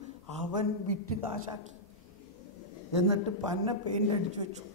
അവൻ വിറ്റ് കാശാക്കി. എന്നിട്ട് പന്ന പെയിന്റ് അടിച്ചു വെച്ചു.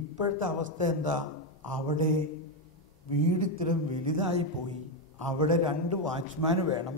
ഇപ്പോഴത്തെ അവസ്ഥ എന്താ? അവിടെ വീട് ഇത്രയും വലുതായി പോയി. അവിടെ 2 വാച്ച്മാന് വേണം.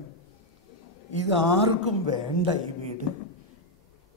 ഇതാർക്കും വേണ്ട ഈ വീട്.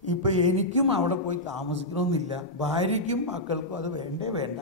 ഇപ്പൊ എനിക്കും അവിടെ പോയി താമസിക്കണമെന്നില്ല, ഭാര്യയ്ക്കും മക്കൾക്കും അത് വേണ്ടേ വേണ്ട.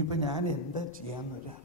ഇപ്പൊ ഞാൻ എന്താ ചെയ്യാന്നൊരാൾ.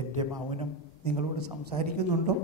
എൻ്റെ മൗനം നിങ്ങളോട് സംസാരിക്കുന്നുണ്ടോ?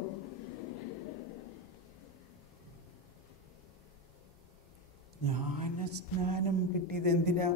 ജ്ഞാനസ്നാനം കിട്ടിയത് എന്തിനാ?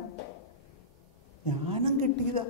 ജ്ഞാനം കിട്ടിയതാ.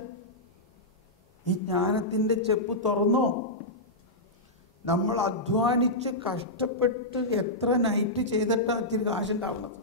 ഈ ജ്ഞാനത്തിൻ്റെ ചെപ്പ് തുറന്നോ? നമ്മൾ അധ്വാനിച്ച് കഷ്ടപ്പെട്ട് എത്ര നൈറ്റ് ചെയ്തിട്ടാ ഇത്തിരി കാശുണ്ടാവുന്നത്.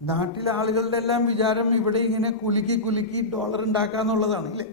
നാട്ടിലെ ആളുകളുടെ എല്ലാം വിചാരം ഇവിടെ ഇങ്ങനെ കുലുക്കി ഡോളർ ഉണ്ടാക്കാന്നുള്ളതാണ് ഇല്ലേ?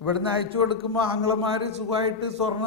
ഇവിടുന്ന് അയച്ചു കൊടുക്കുമ്പോൾ ആംഗ്ലമാര് സുഖമായിട്ട് സ്വർണ്ണ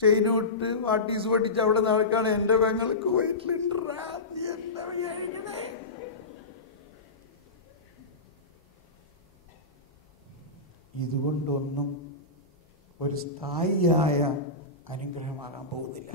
ചെയിനും ഇട്ട് വാട്ടീസ് പഠിച്ച് അവിടെ നടക്കാണ്. എൻ്റെ പെങ്ങൾക്ക് വയറ്റിലുണ്ട്. ഇതുകൊണ്ടൊന്നും ഒരു സ്ഥായിയായ അനുഗ്രഹമാകാൻ പോകുന്നില്ല.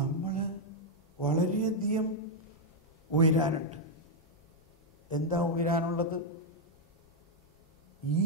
നമ്മൾ വളരെയധികം ഉയരാനുണ്ട്. എന്താ ഉയരാനുള്ളത്?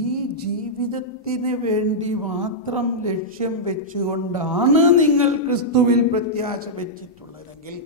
ഈ ജീവിതത്തിന് വേണ്ടി മാത്രം ലക്ഷ്യം വെച്ചുകൊണ്ടാണ് നിങ്ങൾ ക്രിസ്തുവിൽ പ്രത്യാശ വെച്ചിട്ടുള്ളതെങ്കിൽ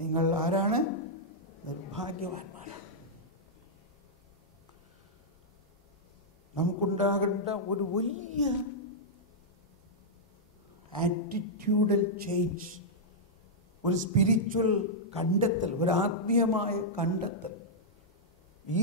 നിങ്ങൾ ആരാണ്? നിർഭാഗ്യവാന്മാരാണ്. നമുക്കുണ്ടാകേണ്ട ഒരു വലിയ ആറ്റിറ്റ്യൂഡൽ ചേഞ്ച്, ഒരു സ്പിരിച്വൽ കണ്ടെത്തൽ, ഒരു ആത്മീയമായ കണ്ടെത്തൽ.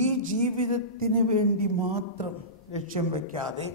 ഈ ജീവിതത്തിന് വേണ്ടി മാത്രം ലക്ഷ്യം വയ്ക്കാതെ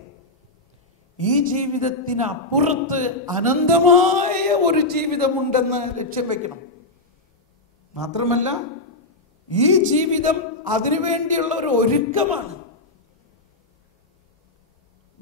ഈ ജീവിതത്തിന് അപ്പുറത്ത് അനന്തമായ ഒരു ജീവിതമുണ്ടെന്ന് ലക്ഷ്യം വയ്ക്കണം. മാത്രമല്ല ഈ ജീവിതം അതിനുവേണ്ടിയുള്ള ഒരു ഒരുക്കമാണ്.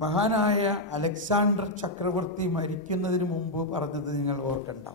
മഹാനായ അലക്സാണ്ടർ ചക്രവർത്തി മരിക്കുന്നതിന് മുമ്പ് പറഞ്ഞത് നിങ്ങൾ ഓർക്കണ്ടോ?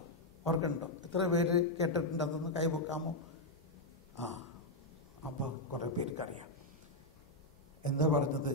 എത്ര പേര് കേട്ടിട്ടുണ്ട്? അതൊന്ന് കൈവെക്കാമോ? അപ്പം കുറെ പേർക്കറിയാം. എന്താ പറഞ്ഞത്?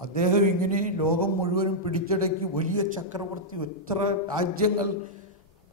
അദ്ദേഹം ഇങ്ങനെ ലോകം മുഴുവനും പിടിച്ചടക്കി വലിയ ചക്രവർത്തി, എത്ര രാജ്യങ്ങൾ.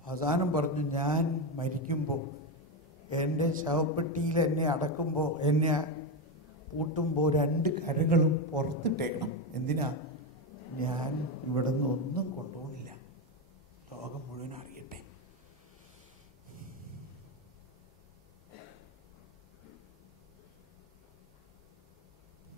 അവസാനം പറഞ്ഞു, ഞാൻ മരിക്കുമ്പോൾ എൻ്റെ ശവപ്പെട്ടിയിൽ എന്നെ അടക്കുമ്പോൾ, എന്നെ പൂട്ടുമ്പോൾ 2 കരങ്ങളും പുറത്തിട്ടേക്കണം. എന്തിനാ? ഞാൻ ഇവിടെ നിന്ന് ഒന്നും കൊണ്ടുപോകണില്ല, ലോകം മുഴുവൻ അറിയട്ടെ.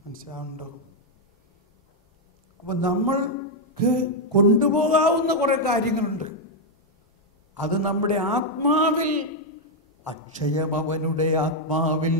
മനസ്സിലാവുന്നുണ്ടോ? അപ്പൊ നമ്മൾക്ക് കൊണ്ടുപോകാവുന്ന കുറെ കാര്യങ്ങളുണ്ട്. അത് നമ്മുടെ ആത്മാവിൽ, അക്ഷയമവനുടെ ആത്മാവിൽ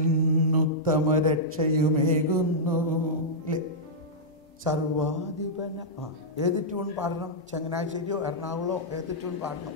ഉത്തമ രക്ഷയുമേകുന്നു. അല്ലേ? സർവാധിപന. ഏത് ട്യൂൺ പാടണം? ചങ്ങനാശ്ശേരിയോ എറണാകുളമോ ഏത് ട്യൂൺ പാടണം?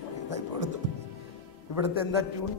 ഇവിടുത്തെ എന്താ ട്യൂൺ?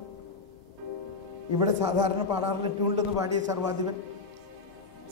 ഇവിടെ സാധാരണ പാടാറുള്ള ട്യൂണിലൊന്ന് പാടിയ സർവാധിപൻ.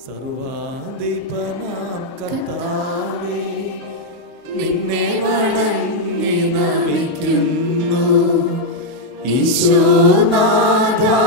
സർവാധിപനാം കർത്താവേ, നിന്നെ വണങ്ങി നമിക്കുന്നു. ഈശോനാഥാ,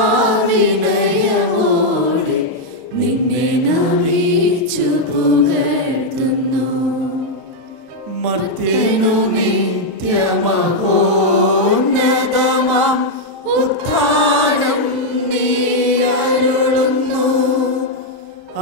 വിനയമോടെ നിന്നെ നമിച്ചു പുകഴ്ത്തുന്നു. മർത്യനു നിത്യമഹോന്നതമാം ഉത്ഥാനം നീ അരുളുന്നു.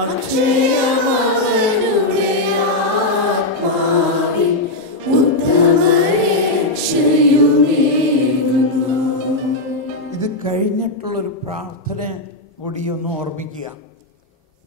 അക്ഷയമവരുടെ കൂടി ഒന്ന് ഓർമ്മിക്കുക.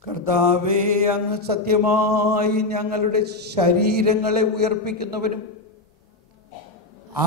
കർത്താവേ, അങ്ങ് സത്യമായി ഞങ്ങളുടെ ശരീരങ്ങളെ ഉയർപ്പിക്കുന്നവനും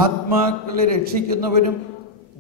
ആത്മാക്കളെ രക്ഷിക്കുന്നവനും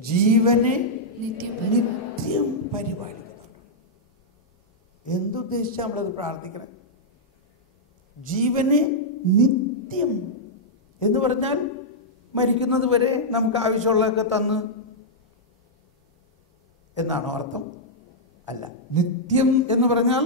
ജീവനെ നിത്യം പരിപാലിക്കുന്നവനും. എന്തുദ്ദേശിച്ചാ നമ്മളത് പ്രാർത്ഥിക്കണം? ജീവനെ നിത്യം എന്ന് പറഞ്ഞാൽ മരിക്കുന്നത് വരെ നമുക്ക് ആവശ്യമുള്ളതൊക്കെ തന്ന് എന്നാണോ അർത്ഥം? അല്ല. നിത്യം എന്ന് പറഞ്ഞാൽ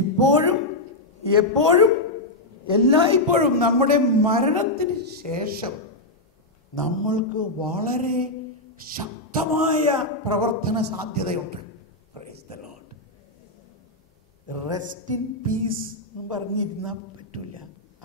ഇപ്പോഴും എപ്പോഴും എല്ലായ്പ്പോഴും നമ്മുടെ മരണത്തിന് ശേഷം നമ്മൾക്ക് വളരെ ശക്തമായ പ്രവർത്തന സാധ്യതയുണ്ട്. Praise the Lord. Rest in piece എന്ന് പറഞ്ഞിരുന്നാൽ പറ്റൂല.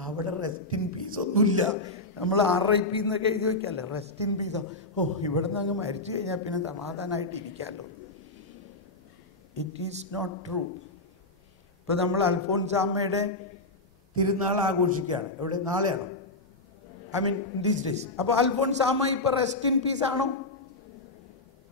അവിടെ റെസ്റ്റ് ഇൻ പീസ് ഒന്നുമില്ല. നമ്മൾ RIP എന്നൊക്കെ എഴുതി വയ്ക്കാമല്ലോ. റെസ്റ്റ് ഇൻ പീസോ, ഓ ഇവിടെ നിന്ന് അങ്ങ് മരിച്ചു കഴിഞ്ഞാൽ പിന്നെ സമാധാനമായിട്ട് ഇരിക്കാമല്ലോ. It is not true. ഇപ്പൊ നമ്മൾ അൽഫോൻസാമ്മയുടെ തിരുനാൾ ആഘോഷിക്കുകയാണ്. എവിടെ? നാളെയാണോ? I mean these days. അപ്പൊ അൽഫോൻസാമ്മ ഇപ്പൊ റെസ്റ്റ് ഇൻ പീസ് ആണോ?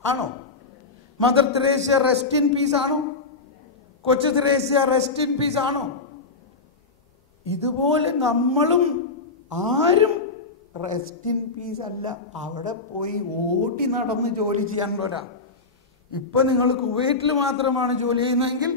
ആണോ? Mother Teresa rest in peace ആണോ? കൊച്ചു തെരേസ്യ റെസ്റ്റ് ഇൻ പീസ് ആണോ? ഇതുപോലെ നമ്മളും ആരും റെസ്റ്റ് ഇൻ പീസ് അല്ല. അവിടെ പോയി ഓടി നടന്ന് ജോലി ചെയ്യാനുള്ളവരാ. ഇപ്പൊ നിങ്ങൾ കുവൈറ്റിൽ മാത്രമാണ് ജോലി ചെയ്യുന്നതെങ്കിൽ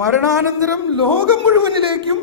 മരണാനന്തരം ലോകം മുഴുവനിലേക്കും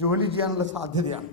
ജോലി ചെയ്യാനുള്ള സാധ്യതയാണ്.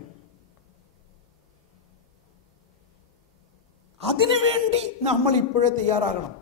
അതിനുവേണ്ടി നമ്മൾ ഇപ്പോഴേ തയ്യാറാകണം.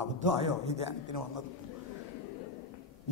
അബദ്ധമായോ ഈ ധ്യാനത്തിന് വന്നത്?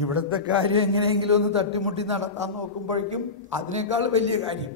ഇവിടുത്തെ കാര്യം എങ്ങനെയെങ്കിലും ഒന്ന് തട്ടിമുട്ടി നടത്താൻ നോക്കുമ്പോഴേക്കും അതിനേക്കാൾ വലിയ കാര്യം.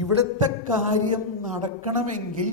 ഇവിടുത്തെ കാര്യം നടക്കണമെങ്കിൽ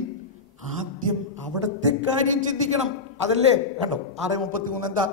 ആദ്യം അവിടുത്തെ കാര്യം ചിന്തിക്കണം. അതല്ലേ കണ്ടോ 6:33 എന്താ?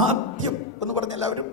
ആദ്യം എന്ന് പറഞ്ഞ എല്ലാവരും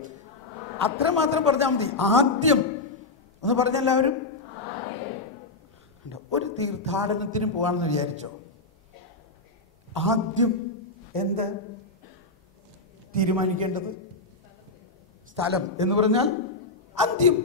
അത്രമാത്രം പറഞ്ഞാൽ മതി. ആദ്യം എന്ന് പറഞ്ഞ എല്ലാവരും. ഒരു തീർത്ഥാടനത്തിന് പോകാമെന്ന് വിചാരിച്ചോ? ആദ്യം എന്താ തീരുമാനിക്കേണ്ടത്? സ്ഥലം എന്ന് പറഞ്ഞാൽ അന്ത്യം.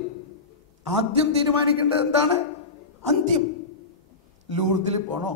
ആദ്യം തീരുമാനിക്കേണ്ടത് എന്താണ്? അന്ത്യം. ലൂർദിൽ പോണോ?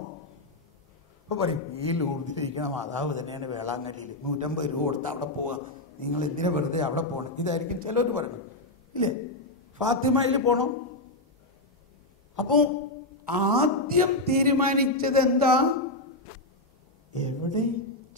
അപ്പൊ പറയും, ഈ ലൂർദിലിരിക്കണ മാതാവ് തന്നെയാണ് വേളാങ്കല്ലിയിൽ, 150 രൂപ കൊടുത്ത് അവിടെ പോവുക, നിങ്ങൾ എന്തിനാ വെറുതെ അവിടെ പോകണം? ഇതായിരിക്കും ചിലർ പറയുന്നത്, ഇല്ലേ? ഫാത്തിമയിൽ പോണോ? അപ്പോ ആദ്യം തീരുമാനിച്ചത് എന്താ? എവിടെ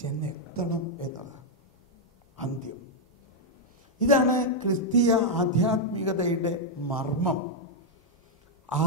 ചെന്നെത്തണം എന്നതാണ് അന്ത്യം. ഇതാണ് ക്രിസ്തീയ ആധ്യാത്മികതയുടെ മർമ്മം.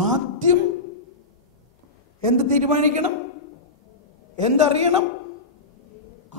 ആദ്യം എന്ത് തീരുമാനിക്കണം? എന്തറിയണം?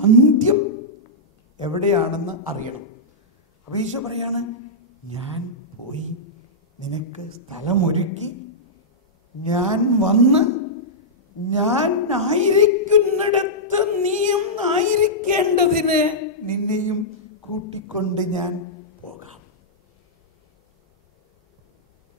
അന്ത്യം എവിടെയാണെന്ന് അറിയണം. അപ്പൊ ഈശോ പറയാണ്, ഞാൻ പോയി നിനക്ക് സ്ഥലമൊരുക്കി, ഞാൻ വന്ന് ഞാൻ ആയിരിക്കുന്നിടത്ത് നീയും ആയിരിക്കേണ്ടതിന് നിന്നെയും കൂട്ടിക്കൊണ്ട് ഞാൻ പോകാം.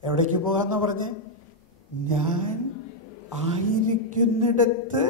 എവിടേക്ക് പോകാന്നാ പറഞ്ഞേ? ഞാൻ ആയിരിക്കുന്നിടത്ത്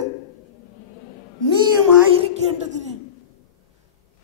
നീയും ആയിരിക്കേണ്ടതിന്.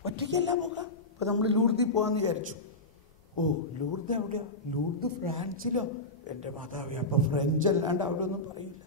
ഒറ്റയ്ക്കല്ല പോകാം. ഇപ്പൊ നമ്മൾ ലൂർദിൽ പോകാന്ന് വിചാരിച്ചു. ഓ, ലൂർദ് എവിടെയാ? ലൂർദ് ഫ്രാൻസിലോ? എൻ്റെ മാതാവേ, അപ്പൊ ഫ്രഞ്ച് അല്ലാണ്ട് അവിടെ ഒന്നും പറയില്ല.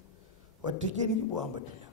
ഒറ്റയ്ക്ക് എനിക്ക് പോകാൻ പറ്റില്ല.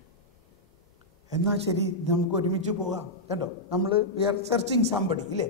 എന്നാ ശരി, നമുക്ക് ഒരുമിച്ച് പോകാം. കണ്ടോ, നമ്മൾ വി ആർ സെർച്ചിങ് സംബഡി, ഇല്ലേ?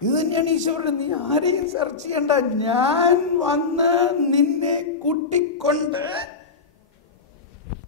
ഇത് തന്നെയാണ് ഈശോയുടെ. നീ ആരെയും സെർച്ച് ചെയ്യണ്ട, ഞാൻ വന്ന് നിന്നെ കൂട്ടിക്കൊണ്ട്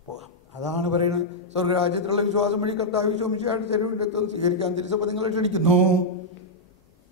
പോകാം. അതാണ് പറയുന്നത്. സ്വർഗരാജ്യത്തിലുള്ള വിശ്വാസം വഴി കർത്താവ് ശോമിച്ചയായിട്ട് ചെലവിലെത്തും സ്വീകരിക്കാൻ തിരുസഭ നിങ്ങളെ ക്ഷണിക്കുന്നു.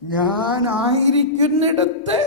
ഞാൻ ആയിരിക്കുന്നിടത്ത്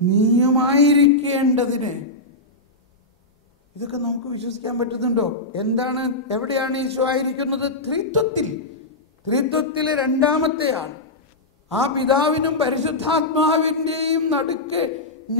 നീയുമായിരിക്കേണ്ടതിന്. ഇതൊക്കെ നമുക്ക് വിശ്വസിക്കാൻ പറ്റുന്നുണ്ടോ? എന്താണ്, എവിടെയാണ് ഈശോ ആയിരിക്കുന്നത്? ത്രിത്വത്തിൽ. ത്രിത്വത്തിലെ രണ്ടാമത്തെ ആൾ. ആ പിതാവിനും പരിശുദ്ധാത്മാവിന്റെയും നടുക്ക്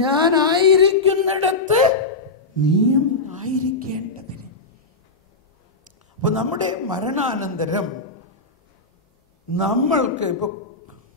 ഞാൻ ആയിരിക്കുന്നിടത്ത് നീയും ആയിരിക്കേണ്ടതിന്. അപ്പൊ നമ്മുടെ മരണാനന്തരം നമ്മൾക്ക് ഇപ്പൊ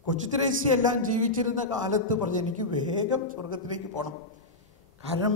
കൊച്ചു തെരേസ്യ എല്ലാം ജീവിച്ചിരുന്ന കാലത്ത് പറഞ്ഞു, എനിക്ക് വേഗം സ്വർഗത്തിലേക്ക് പോകണം. കാരണം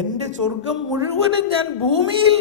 എൻ്റെ സ്വർഗം മുഴുവനും ഞാൻ ഭൂമിയിൽ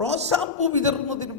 റോസാപ്പൂ വിതറുന്നതിനും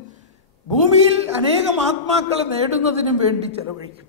ഭൂമിയിൽ അനേകം ആത്മാക്കളെ നേടുന്നതിനും വേണ്ടി ചെലവഴിക്കും.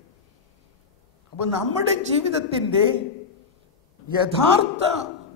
അപ്പൊ നമ്മുടെ ജീവിതത്തിൻ്റെ യഥാർത്ഥ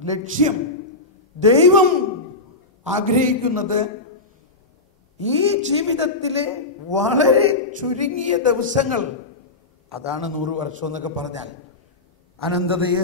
ലക്ഷ്യം ദൈവം ആഗ്രഹിക്കുന്നത് ഈ ജീവിതത്തിലെ വളരെ ചുരുങ്ങിയ ദിവസങ്ങൾ, അതാണ് 100 വർഷം എന്നൊക്കെ പറഞ്ഞാൽ, അനന്തതയെ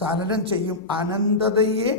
ചലനം ചെയ്യും. അനന്തതയെ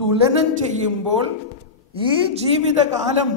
തുലനം ചെയ്യുമ്പോൾ ഈ ജീവിതകാലം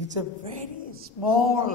ഇറ്റ്സ് എ വെരി സ്മോൾ.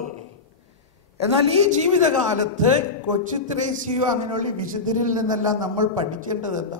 എന്നാൽ ഈ ജീവിതകാലത്ത് കൊച്ചു ത്രേസ്യയോ അങ്ങനെയുള്ള വിശുദ്ധരിൽ നിന്നെല്ലാം നമ്മൾ പഠിക്കേണ്ടത് എന്താ?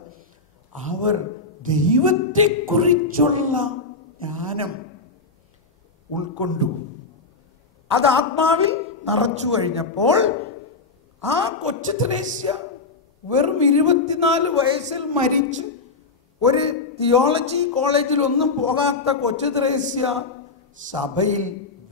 അവർ ദൈവത്തെക്കുറിച്ചുള്ള ജ്ഞാനം ഉൾക്കൊണ്ടു. അത് ആത്മാവിൽ നിറച്ചു കഴിഞ്ഞപ്പോൾ ആ കൊച്ചു ത്രേസ്യ വെറും 24 വയസ്സിൽ മരിച്ച് ഒരു തിയോളജി കോളേജിലൊന്നും പോകാത്ത കൊച്ചു ത്രേസ്യ സഭയിൽ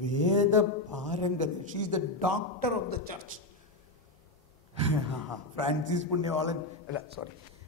വേദപാരംഗത. She is the doctor of the church. Francis പുണ്യവാളൻ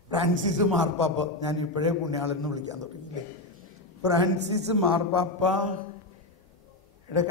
ഫ്രാൻസിസ് മാർപ്പാപ്പ, ഞാൻ ഇപ്പോഴേ പുണ്യാളൻ എന്ന് വിളിക്കാൻ തുടങ്ങിയില്ലേ. ഫ്രാൻസിസ് മാർപ്പാപ്പയുടെ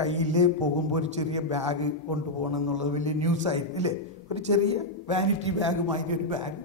കയ്യിൽ പോകുമ്പോൾ ഒരു ചെറിയ ബാഗ് കൊണ്ടുപോകണം എന്നുള്ളത് വലിയ ന്യൂസ് ആയിരുന്നു ഇല്ലേ. ഒരു ചെറിയ വാനിറ്റി ബാഗുമായി ഒരു ബാഗ്.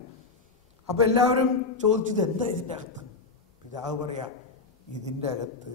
അപ്പൊ എല്ലാവരും ചോദിച്ചത് എന്താ ഇതിൻ്റെ അകത്ത്? പിതാവ് പറയാ, ഇതിൻ്റെ അകത്ത്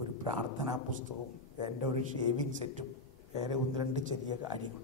ഒരു പ്രാർത്ഥനാ പുസ്തകവും എൻ്റെ ഒരു ഷേവിങ് സെറ്റും വേറെ 1-2 ചെറിയ കാര്യങ്ങൾ.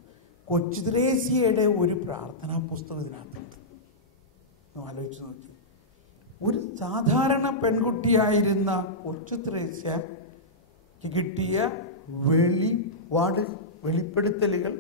കൊച്ചു ത്രേസ്യയുടെ ഒരു പ്രാർത്ഥനാ പുസ്തകം ഇതിനകത്തുണ്ട്. ആലോചിച്ച് നോക്കി. ഒരു സാധാരണ പെൺകുട്ടിയായിരുന്ന കൊച്ചു ത്രേസ്യക്ക് കിട്ടിയ വെളിപ്പെടുത്തലുകൾ,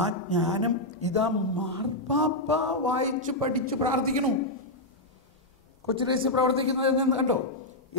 ആ ജ്ഞാനം ഇതാ മാർപ്പാപ്പ വായിച്ച് പഠിച്ച് പ്രാർത്ഥിക്കണു. കൊച്ചു ത്രേസ്യ പ്രവർത്തിക്കുന്നത് എന്ന് കണ്ടോ.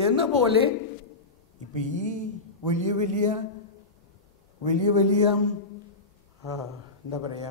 എന്ന പോലെ ഇപ്പൊ ഈ വലിയ വലിയ എന്താ പറയാ